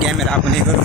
Camera आपण हे करू.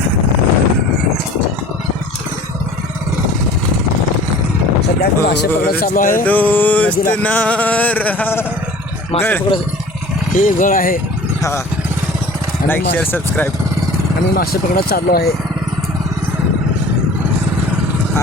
सध्या मासे पकडत चालू आहे. दोस्त ना रहा. मासे पकडत हे गळ आहे. हा, लाईक शेअर सबस्क्राईब. आम्ही मासे पकडत चाललो आहे.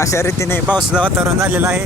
अशा रीतीने पावसाचं वातावरण झालेलं आहे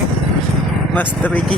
मस्तपैकी.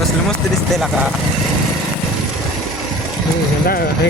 कसलं मस्त दिसतंय का.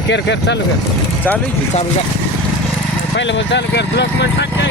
केअर कर चालू कर. चालू आहे की? चालू जा पहिलं मग चालू कर. ब्लॉक मध्ये टाक काय.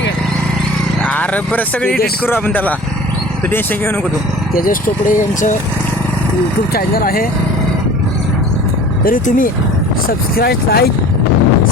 अरे परत सगळं एडिट करू आपण त्याला. तू टेन्शन घेऊ नको. तू तेजस टोपडे यांचं यूट्यूब चॅनल आहे. तरी तुम्ही सबस्क्राईब लाईक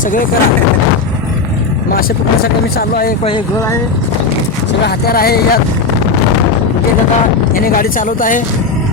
सगळे करा. मासे पकडण्यासाठी आम्ही चाललो आहे. हे घर आहे, सगळं हत्यार आहे यात. ते दादा याने गाडी चालवत आहे.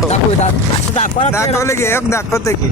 दाखवू दाखवलं की एक दाखवतोय की.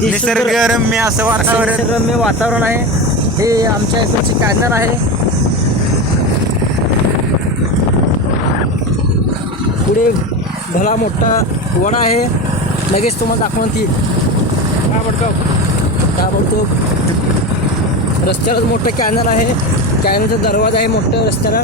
निसर्गरम्य असं वातावरण. निसर्गरम्य वातावरण आहे. हे आमच्या इकडचे कॅनल आहे. पुढे भला मोठा वडा आहे. लगेच तुम्हाला दाखवण्यात येईल. ताबडतोब रस्त्यालाच मोठं कॅनल आहे. कॅनलचा दरवाजा आहे मोठं रस्त्याला.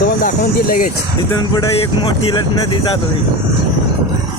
तुम्हाला दाखवून येईल लगेच. इथून पुढे एक मोठी नदी जात होती.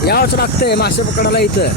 यावंच लागतंय मासे पकडायला इथं.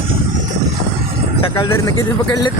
सकाळ जरी किती पकडले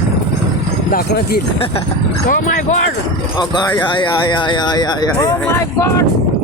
दाखवण्यात येईल. Oh my God.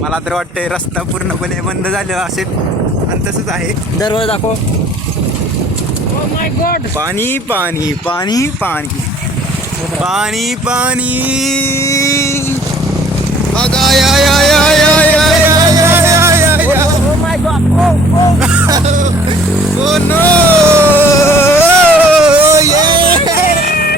मला तर वाटतंय रस्ता पूर्णपणे बंद झालेला असेल आणि तसंच आहे. दरवाजा दाखव. पाणी पाणी पाणी पाणी पाणी पाणी.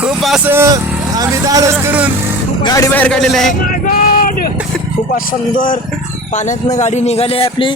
खूप असं आम्ही धाडस करून गाडी बाहेर काढलेली आहे. खूप सुंदर पाण्यातनं गाडी निघाली आहे आपली.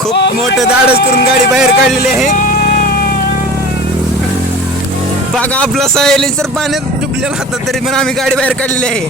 खूप मोठं धाडस करून गाडी बाहेर काढलेली आहे. बघा आपला सायलेन्सर पाण्यात डुबलेला होता तरी पण आम्ही गाडी बाहेर काढलेली आहे.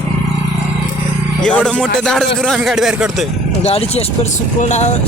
एवढं मोठं धाडस करून आम्ही गाडी बाहेर काढतोय. गाडीची expert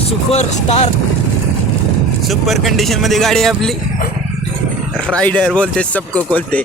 super star super condition मध्ये गाडी आहे आपली. रायडर बोलते सबको बोलते.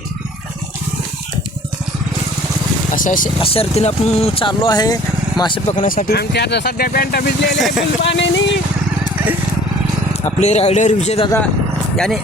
अशा रीतीने आपण चाललो आहे मासे पकडण्यासाठी. आता सध्या पॅन्टा भिजलेले. आपले रायडर विजय दादा याने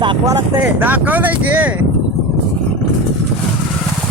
दाखवा लागतंय. दाखवलंय की.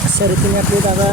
अशा रीतीने आपले दादा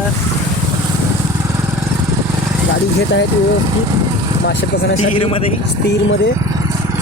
गाडी घेत आहेत व्यवस्थित मासे पकडण्यासाठी. स्थिरमध्ये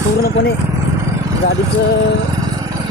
पूर्णपणे गाडीचं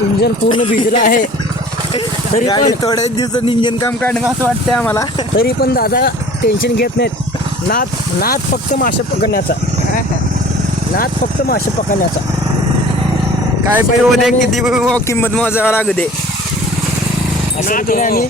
इंजन पूर्ण भिजलं आहे. तरी पण थोड्याच दिवसात इंजन काम काढणं असं वाटतंय आम्हाला. तरी पण दादा टेन्शन घेत नाहीत. नाद फक्त मासे पकडण्याचा. नाद फक्त मासे पकडण्याचा. काय पाहिजे उद्या किती किंमत मोजावं लागू दे. असं केलं आम्ही.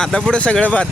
आता पुढे सगळं बाद.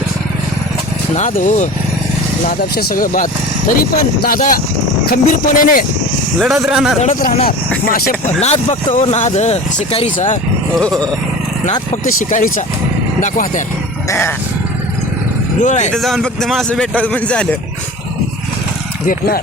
नाद हो, नादापेक्षा सगळं बाद. तरी पण दादा खंबीरपणे लढत राहणार. मासे नाद फक्त हो, नाद शिकारीचा. नाद फक्त शिकारीचा. दाखवा हात्यात. तिथं जाऊन फक्त मासे भेटावं म्हणजे झालं. भेटणार.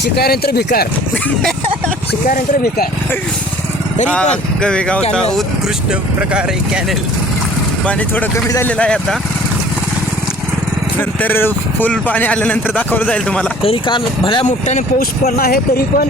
शिकाऱ्यांतर भिकार. शिकाऱ्यांतर भिकार. कवी गावचा उत्कृष्ट प्रकारे कॅनेल. पाणी थोडं कमी झालेलं आहे आता. नंतर फुल पाणी आल्यानंतर दाखवलं जाईल तुम्हाला. तरी काल भल्या मोठ्याने पाऊस पडला आहे तरी पण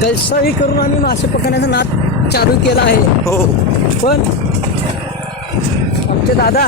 कैसाही करून आम्ही मासे पकडण्याचा नाद चालू केला आहे. हो. पण आमचे दादा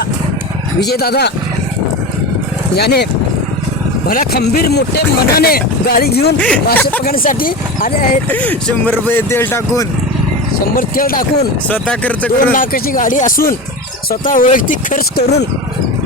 विजय दादा याने भला खंबीर मोठे मनाने गाडी घेऊन मासे पकडण्यासाठी आले आहेत. 100 रुपये तेल टाकून 100 तेल टाकून स्वतः खर्च 2 करून लाखाची गाडी असून स्वतः वैयक्तिक खर्च करून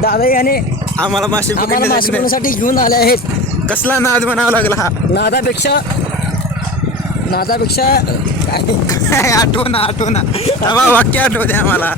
दादा याने आम्हाला मासे पकडण्यासाठी घेऊन आले आहेत. कसला नाद म्हणावा लागला हा. नादापेक्षा काय आठवू ना वाक्य आठवते आम्हाला.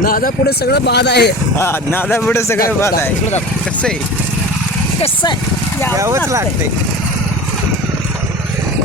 नादा पुढे सगळं बाद आहे. हा, नादा पुढे सगळं बाद आहे. कसं आहे यावंच यावंच लागतंय.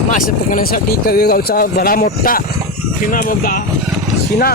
मासे पकडण्यासाठी कवेगावचा भला मोठा शिना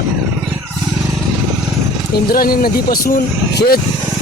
इंद्रायणी नदीपासून हे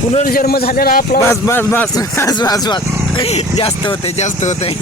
पुनर्जन्म झालेला आपला बस बस बस बस बस बस जास्त होतंय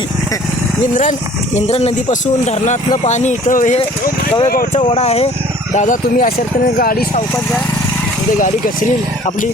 इंद्रा नदीपासून धरणातलं पाणी इथं हे कवेगावचा ओढा आहे. दादा तुम्ही अशा रीतीने गाडी सावकाश घ्या म्हणजे गाडी घसरील आपली.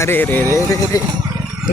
अरे रे रे रे रे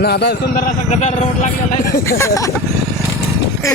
नादा सुंदर असा गदार रोड लागलेला आहे.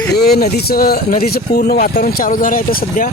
हे नदीचं पूर्ण वातावरण चालू झालं आहे तर सध्या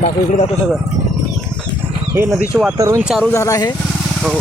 दाखव इकडे दाखव सगळं. हे नदीचं वातावरण चालू झालं आहे. हो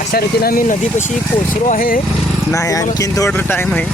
अशा रीतीने आम्ही नदीपाशी पोचलो आहे. नाही आणखीन थोडं टाइम आहे.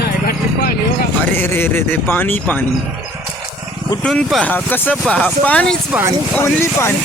नाही, घातली पाणी हो का? अरे रे रे रे पाणी पाणी कुठून पहा कसं पहा पाणीच पाणी ओनली पाणी.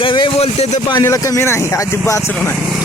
कवे बोलते तर पाणीला कमी नाही अजिबात नाही.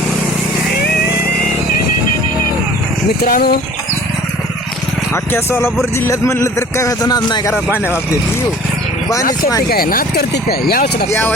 मित्रांनो अख्ख्या सोलापूर जिल्ह्यात म्हणलं तर कव्याचा नाद नाही करा पाण्याबाबतीत. नाद पाणीच करते पाणी काय नाद करते काय यावंच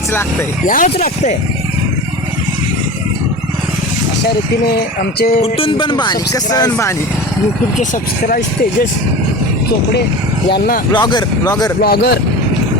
लागतंय. यावंच लागतंय. अशा रीतीने आमचे कुठून पण पाणी कसं पण पाणी. यूट्यूबचे सबस्क्राईब तेजस चोपडे यांना ब्लॉगर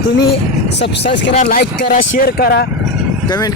तुम्ही सबस्क्राईब करा, लाईक करा, शेअर करा, कमेंट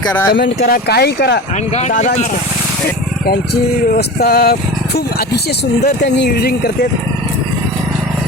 करा, काही करा. आणि गाडी दादांची त्यांची व्यवस्था खूप अतिशय सुंदर त्यांनी युजिंग करतात.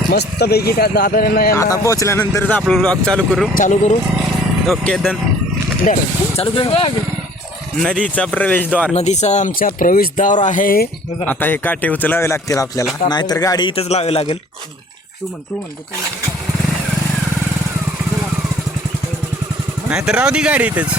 मस्तपैकी त्या दादांना आता यांना पोहोचल्यानंतरच आपलं ब्लॉग चालू करू. Okay done. चालू करू. नदीचा प्रवेशद्वार. नदीचा आमच्या प्रवेशद्वार आहे. आता हे काटे उचलावे लागतील आपल्याला नाहीतर गाडी इथंच लावावी लागेल. तू म्हण नाहीतर राहू दे गाडी इथंच.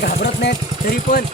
घाबरत नाहीत तरी पण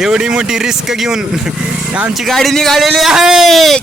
एवढी मोठी रिस्क घेऊन आमची गाडी निघालेली आहे.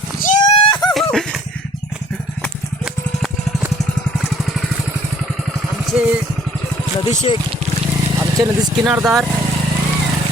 आमचे नदीस किनारदार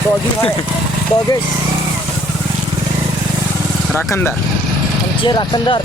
डॉगेश राखणदार आमचे राखणदार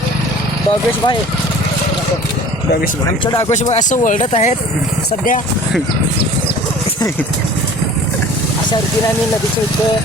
डॉगेश भाई आमच्या डॉगेश भाई असं ओरडत आहेत सध्या. अशा रीतीने आम्ही नदीचं इथं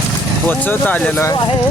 पोचवत आलेलो आहे.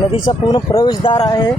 नदीचा पूर्ण प्रवेशद्वार आहे.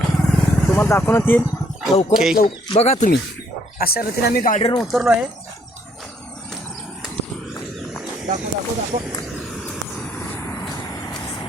तुम्हाला दाखवण्यात येईल लवकर. बघा तुम्ही अशा रीतीने आम्ही गाडीवरून उतरलो आहे. दाखव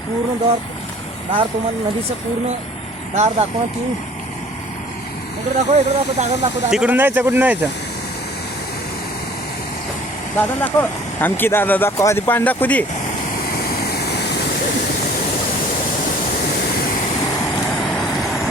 पूर्ण दार तुम्हाला नदीचं पूर्ण दार दाखवण्यात येईल. इकडे दाखव दादा तिकडून जायचं कुठून जायचं. दाखव आमकी दादा दाखव आधी पाणी दाखवू दे.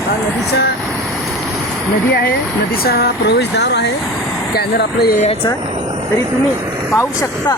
हा नदी आहे. नदीचा हा प्रवेशद्वार आहे. कॅनर आपलं यायचा तरी तुम्ही पाहू शकता.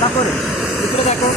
दाखव रे इकडे दाखव.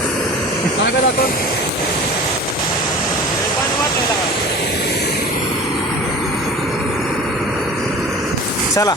चला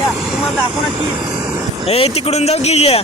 या तुम्हाला दाखवण्यात येईल. ए तिकडून जाऊ की जे.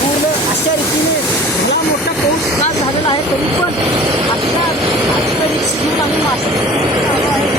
पूर्ण अशा रीतीने एवढा मोठा पाऊस का झालेला आहे तरी पण आपल्या आजकाल आम्ही मासे आलो आहे.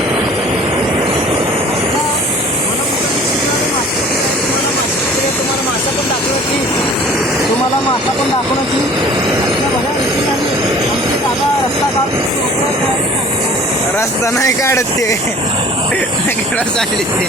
तुम्हाला मासा पण दाखवण्याची अशा बऱ्या रीतीने आमचे दादा रस्ता रस्ता नाही काढत ते चालली ते.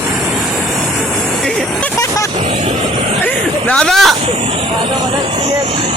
दादा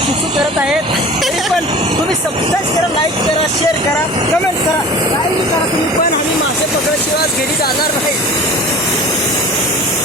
सुसू करत आहेत तरी पण तुम्ही सबस्क्राईब करा, लाईक करा, शेअर करा, कमेंट करा, काही करा तुम्ही पण. आम्ही मासे पकडाशिवाय घरी जाणार